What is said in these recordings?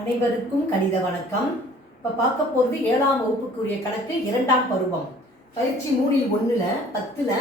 அனைவருக்கும் கணித வணக்கம். இப்போ பார்க்க போகிறது 7ஆம் வகுப்புக்குரிய கணக்கு 2ஆம் பருவம் பயிற்சி 3-1 10ல்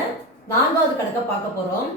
4வது கணக்கை பார்க்க போகிறோம்.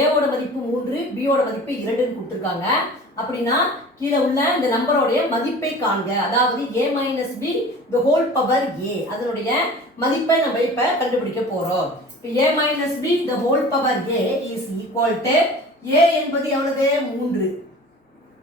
ஏவோட மதிப்பு 3, பியோட மதிப்பு 2ன்னு கொடுத்துருக்காங்க. அப்படின்னா கீழே உள்ள இந்த நம்பரோடைய மதிப்பை காண்க, அதாவது a minus b the whole power a, அதனுடைய மதிப்பை நம்ம இப்போ கண்டுபிடிக்க போகிறோம். இப்போ a minus b the whole power a is equal to a என்பது எவ்வளவு 3,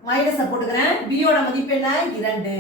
மைனஸை போட்டுக்கிறேன். பியோட மதிப்பு என்ன 2,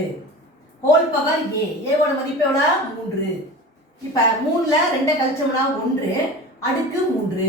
ஹோல் பவர் ஏவோட மதிப்பு எவ்வளோ 3. இப்போ 3ல் 2 கழிச்சோம்னா 1 அடுக்கு 3,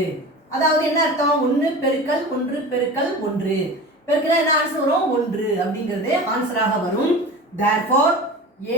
அதாவது என்ன அர்த்தம் 1 பெருக்கல் 1 பெருக்கல் 1 பெருக்கினா என்ன ஆன்சர் வரும் 1 அப்படிங்கிறது ஆன்சராக வரும். therefore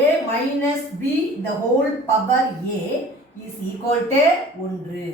a minus b the whole power a is equal to 1.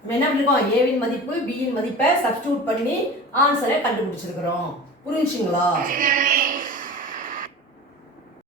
நம்ம என்ன பண்ணிருக்கோம், ஏவின் மதிப்பு பியின் மதிப்பை சப்ஸ்டிடியூட் பண்ணி ஆன்சரை கண்டுபிடிச்சிருக்கிறோம். புரிஞ்சுங்களா?